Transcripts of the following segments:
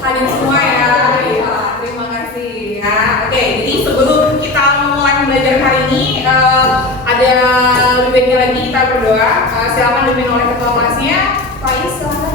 Hadir semua ya. Iya, terima kasih ya. Oke, jadi sebelum kita memulai belajar hari ini, ada lebih baiknya lagi kita berdoa. Silakan dipimpin oleh ketua kelasnya, Faiz. Silakan.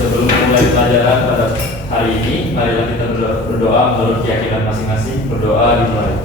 Sebelum memulai pelajaran pada hari ini, marilah kita berdoa menurut keyakinan masing-masing. Berdoa dimulai.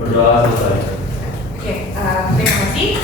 Berdoa selesai. Oke, terima kasih.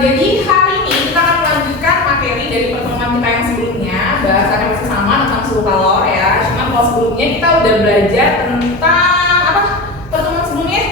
Jadi hari ini kita akan melanjutkan materi dari pertemuan kita yang sebelumnya. Bahasannya masih sama tentang suhu kalor ya. Cuma kalau sebelumnya kita udah belajar tentang apa? Pertemuan sebelumnya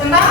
tentang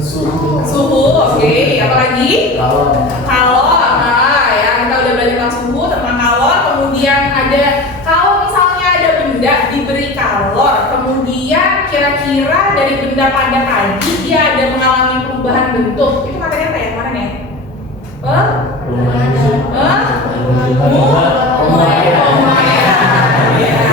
suhu. Oke. Apa lagi? Kalor. Nah, ya kita udah belajar tentang suhu, tentang kalor. Kemudian ada kalau misalnya ada benda diberi kalor, kemudian kira-kira dari benda padat tadi dia ada mengalami perubahan bentuk. Itu materinya apa ya kemarin ya?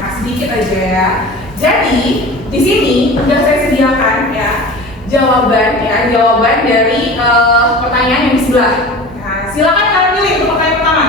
Nah, sedikit aja ya. Jadi di sini udah saya sediakan ya jawaban dari pertanyaan yang di sebelah. Nah, silakan kalian pilih untuk pertanyaan pertama.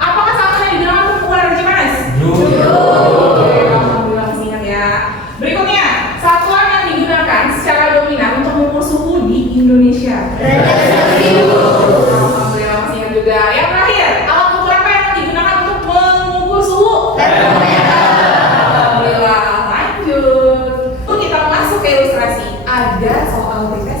Apakah satuan yang digunakan untuk mengukur energi panas? Alhamdulillah masih ingat ya. Berikutnya, satuan yang digunakan secara dominan untuk mengukur suhu di Indonesia. Alhamdulillah masih ingat juga. Yang terakhir, alat ukur apa yang digunakan untuk mengukur suhu? Alhamdulillah. Lanjut. Kita masuk ke ilustrasi. Ada soal tes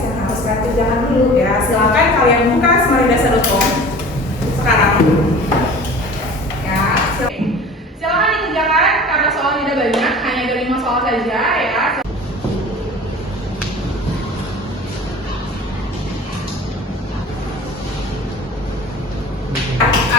yang harus kalian kerjakan dulu ya. Silakan kalian buka smartdasa.com sekarang. Ya, silakan dikerjakan karena soal tidak banyak, hanya ada 5 soal saja ya.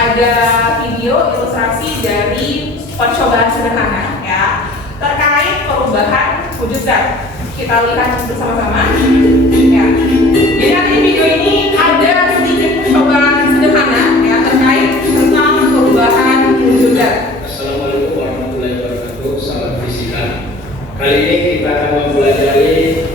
Ada video ilustrasi dari percobaan sederhana ya terkait perubahan wujud zat. Kita lihat bersama-sama ya. Jadi nanti di video ini ada sedikit percobaan sederhana ya terkait tentang perubahan wujud zat. Assalamualaikum warahmatullahi wabarakatuh. Salam fisika. Kali ini kita akan mempelajari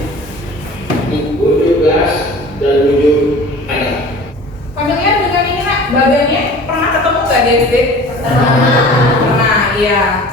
wujud gas dan wujud padat. Familiar dengan ini nak? Badannya pernah ketemu nggak di SD? Pernah, iya.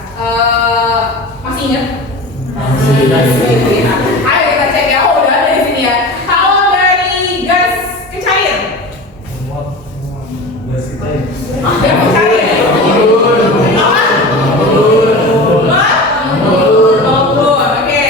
Masih ingat? Masih. Ayo kita cek ya. Oh, udah ada di sini ya. Kalau dari gas ke cair? Gas kita ya. Gas ke cair. Apa? Melembur. Oke.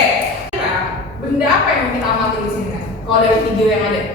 Benda apa yang kita amati di sini? Kalau dari video yang ada? Yang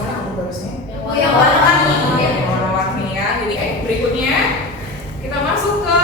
mana aku bagusnya? Yang warna-warni. Warna-warni ya. Jadi berikutnya kita masuk ke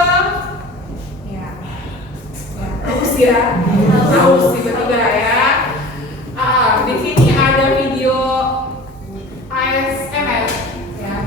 haus tiba-tiba ya. Di sini ada video ASMR ya.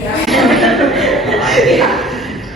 Ya.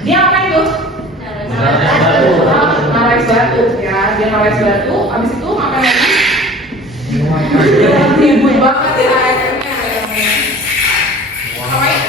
Dia apa itu? Nares batu ya. Dia nares batu. Abis itu makan lagi. Ribut banget ya ASMR ya. Ngapain?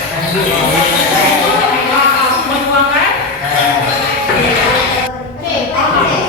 Menuangkan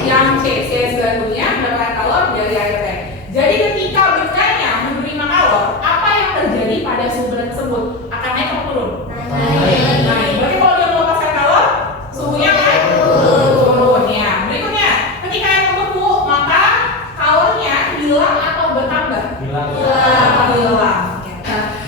yang C selanjutnya mendapatkan kalor dari air teh. Jadi ketika bendanya menerima kalor, apa yang terjadi pada sumber tersebut? Akan naik atau turun? Naik. Berarti kalau dia melepaskan kalor, suhunya akan turun ya. Berikutnya, ketika yang membeku, maka kalornya hilang atau bertambah? Hilang.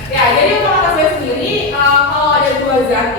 Ya, jadi untuk atas saya sendiri, kalau ada dua zat,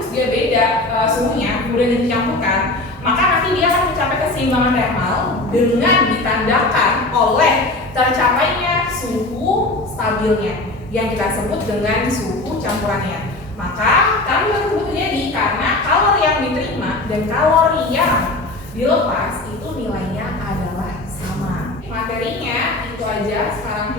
terus dia beda suhunya, kemudian dicampurkan, maka nanti dia akan mencapai keseimbangan thermal dengan ditandakan oleh tercapainya suhu stabilnya yang kita sebut dengan suhu campurannya. Maka kami sebut jadi karena kalori yang diterima dan kalori yang dilepas itu nilainya adalah sama. Materinya itu aja. Sekarang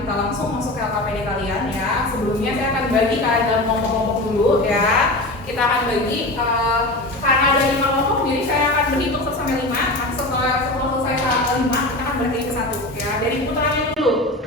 kita langsung masuk ke LKPD kalian ya. Sebelumnya saya akan bagi kalian dalam kelompok-kelompok dulu ya. Kita akan bagi karena ada 5 kelompok, jadi saya akan berhitung sampai 5. Setelah selesai 5, kita akan berhenti ke 1 ya. Dari putarannya dulu.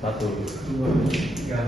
1, 2, 3,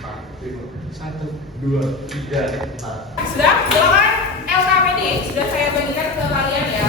4, 1, 2, 3, 4. Sudah? Silakan LKPD sudah saya bagikan ke kalian ya.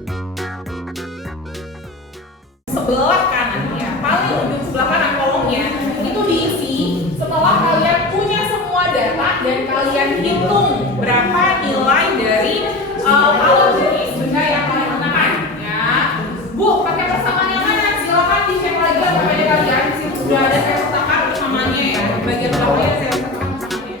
hitung berapa nilai dari kalau jenis benda yang kalian gunakan. Ya, Bu, pakai persamaan yang mana? Silakan dicek lagi apa aja kalian. Di situ sudah ada saya sertakan persamaannya ya. Bagian berapa ya saya sertakan persamaannya.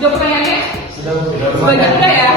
Jawab pertanyaannya? Sebagian udah ya?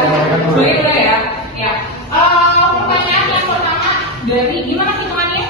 Sebagian udah ya? Ya. Pertanyaan yang pertama dari gimana hitungannya?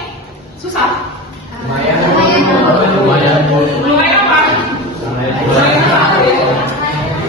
Susah? Lumayan apa?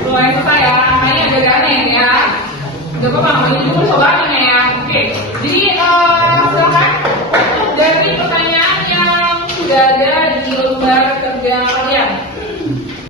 Lumayan susah ya, makanya agak aneh ya. Gak apa-apa, ini dulu cobaannya ya. Oke, jadi silakan dari pertanyaan yang sudah ada di lembar kerja kalian.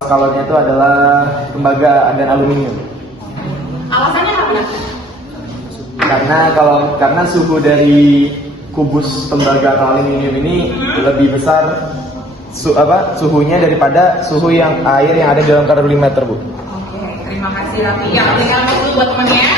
Kalornya itu adalah tembaga dan aluminium. Alasannya apa? Karena suhu dari kubus tembaga atau aluminium ini lebih besar suhunya daripada suhu yang air yang ada di dalam kalorimeter, Bu. Oke, terima kasih Raffi. Yang tinggal dulu buat temannya.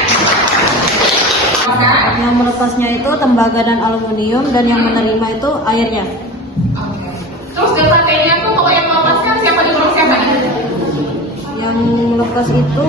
Yang melepasnya itu tembaga dan aluminium, dan yang menerima itu airnya. Oke. Terus delta T-nya tuh kalau yang melepaskan siapa dikurang siapa? Yang melepas itu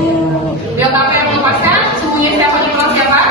Delta T yang melepaskan suhunya siapa dikurang siapa?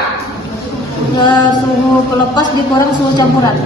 suhu pelepas dikurang suhu campuran.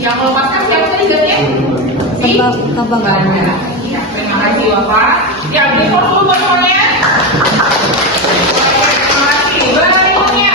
Yang melepaskan siapa tadi zatnya? Tembaga. Iya, terima kasih Bapak. Ya, berikut dulu buat semuanya. Terima kasih. Berikutnya,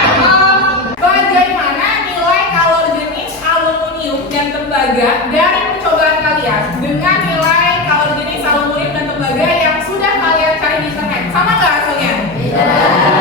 bagaimana nilai kalori jenis aluminium dan tembaga dari percobaan kalian dengan nilai kalori jenis aluminium dan tembaga yang sudah kalian cari di internet? Sama nggak hasilnya?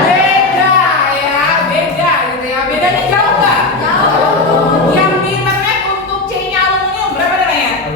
Beda ya, beda gitu ya. Bedanya jauh nggak? Jauh. Yang di internet untuk C-nya aluminium berapa namanya?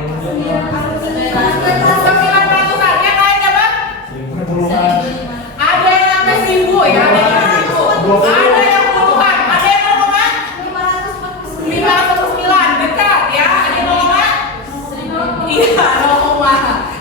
900-an. Yang lain apa? Ada yang sampai 1000 ya, ada yang 1000. Ada yang puluhan, ada yang 549 dekat ya, ada yang 0, iya 0.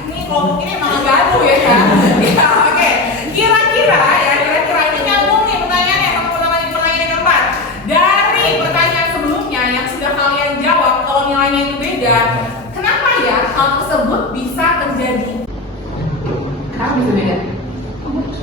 Ini kelompok ini emang agak aduh ya kan? Ya oke. Kira-kira ini nyambung nih pertanyaannya sama pertanyaan yang keempat. Dari pertanyaan sebelumnya yang sudah kalian jawab kalau nilainya itu beda, kenapa ya hal tersebut bisa terjadi? Kenapa bisa beda?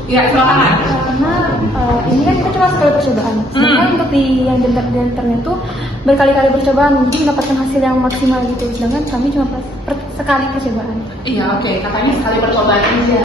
Ya, silakan. Karena ini kan kita cuma sekali percobaan. Sedangkan untuk yang di internet itu berkali-kali percobaan untuk mendapatkan hasil yang maksimal gitu. Sedangkan kami cuma sekali percobaan. Iya, oke. Katanya sekali percobaan aja.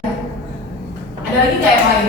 Ada lagi nggak yang lain?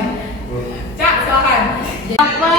Cak, silakan. Apa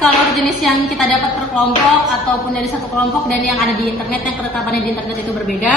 kalau jenis yang kita dapat per kelompok ataupun dari satu kelompok dan yang ada di internet, yang ketetapannya di internet itu berbeda.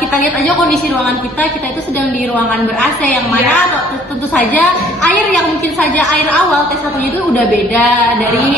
Kita lihat aja kondisi ruangan kita itu sedang di ruangan ber-AC yang mana tentu saja air yang mungkin saja air awal tes satunya itu udah beda dari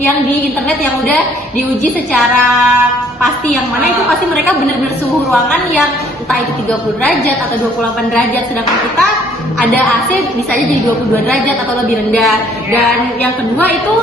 yang di internet yang udah diuji secara pasti, yang mana itu pasti mereka benar-benar suhu ruangan yang entah itu 30 derajat atau 28 derajat, sedangkan kita ada AC bisa aja jadi 22 derajat atau lebih rendah. Dan yang kedua itu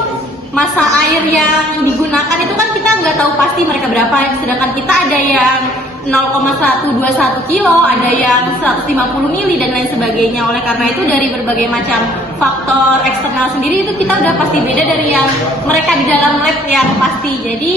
masa air yang digunakan itu kan kita nggak tahu pasti mereka berapa, sedangkan kita ada yang 0,121 kilo, ada yang 150 mili dan lain sebagainya. Oleh karena itu dari berbagai macam faktor eksternal sendiri itu kita udah pasti beda dari yang mereka di dalam lab yang pasti. Jadi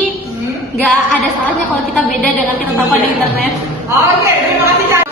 nggak ada salahnya kalau kita beda dengan ketetapan di internet. Oke, terima kasih Cak.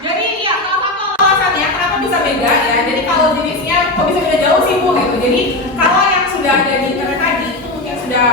Jadi ya salah satu alasannya kenapa bisa beda ya. Jadi kalau jenisnya kok bisa beda jauh sih Bu gitu. Jadi kalau yang sudah ada di internet tadi itu mungkin sudah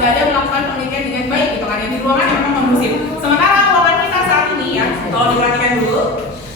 ada melakukan penelitian dengan baik gitu kan. Yang di ruangan memang kondusif. Sementara ruangan kita saat ini ya, kalau diperhatikan dulu.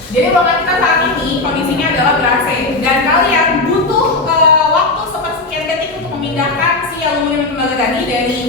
Jadi ruangan kita saat ini kondisinya adalah ber-AC dan kalian butuh waktu sepersekian detik untuk memindahkan si aluminium tembaga tadi dari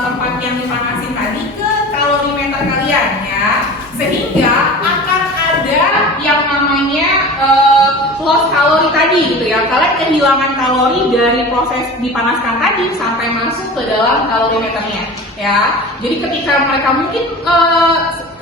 tempat yang dipanasin tadi ke kalorimeter kalian ya, sehingga akan ada yang namanya loss kalori ya, kalian kehilangan kalori dari proses dipanaskan tadi sampai masuk ke dalam kalorimeternya ya. Jadi ketika mereka mungkin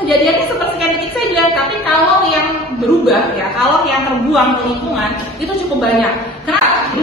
kejadiannya sepersekian detik saja, tapi kalori yang berubah ya, kalori yang terbuang ke lingkungan itu cukup banyak. Kenapa?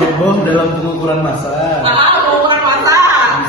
Roboh dalam pengukuran massa. Pengukuran massa.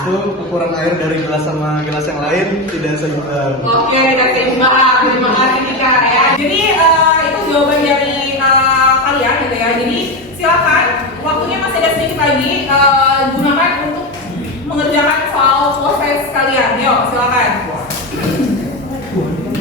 Itu ukuran air dari gelas sama gelas yang lain tidak seimbang. Oke, tidak seimbang. Terima kasih Tika ya. Jadi itu jawaban dari kalian gitu ya. Jadi silakan, waktunya masih ada sedikit lagi, gunakan untuk mengerjakan soal proses kalian. Yuk, silakan.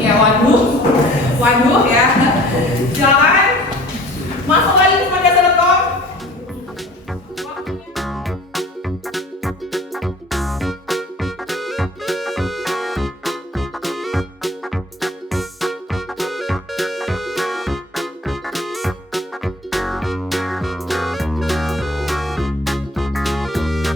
Ya, waduh ya. Silakan masuk lagi ke Mandasa.com.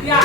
Ya,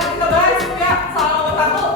kita bahas juga soal nomor 1.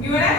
Gimana?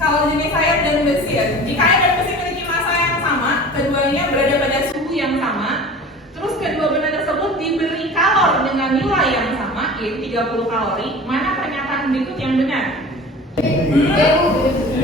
Kalau jenis air dan mesin, jika air dan mesin memiliki massa yang sama, keduanya berada pada suhu yang sama, terus kedua benda tersebut diberi kalor dengan nilai yang sama, yaitu 30 kalori, mana pernyataan berikut yang benar?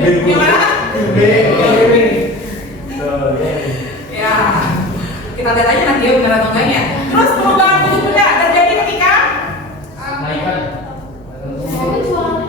Gimana? Ya, kita lihat aja nanti ya benar atau enggaknya. Terus perubahan wujud benda terjadi ketika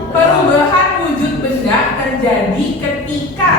perubahan wujud benda terjadi ketika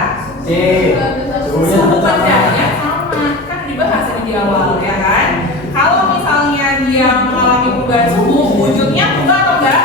suhu bendanya sama. Kan dibahas tadi di awal ya kan. Kalau misalnya dia mengalami perubahan suhu, wujudnya berubah atau enggak?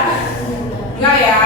Enggak ya.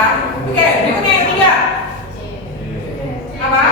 Oke, berikutnya yang 3. Apa?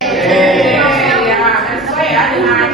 Ya, sesuai ya dengan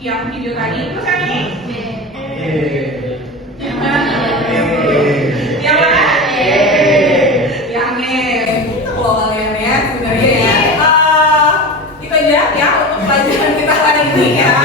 yang video tadi. Terus yang ini? Yang mana? Yang mana? Yang ini. Itu loh kalian ya sebenarnya ya. Itu aja ya untuk pelajaran kita hari ini ya.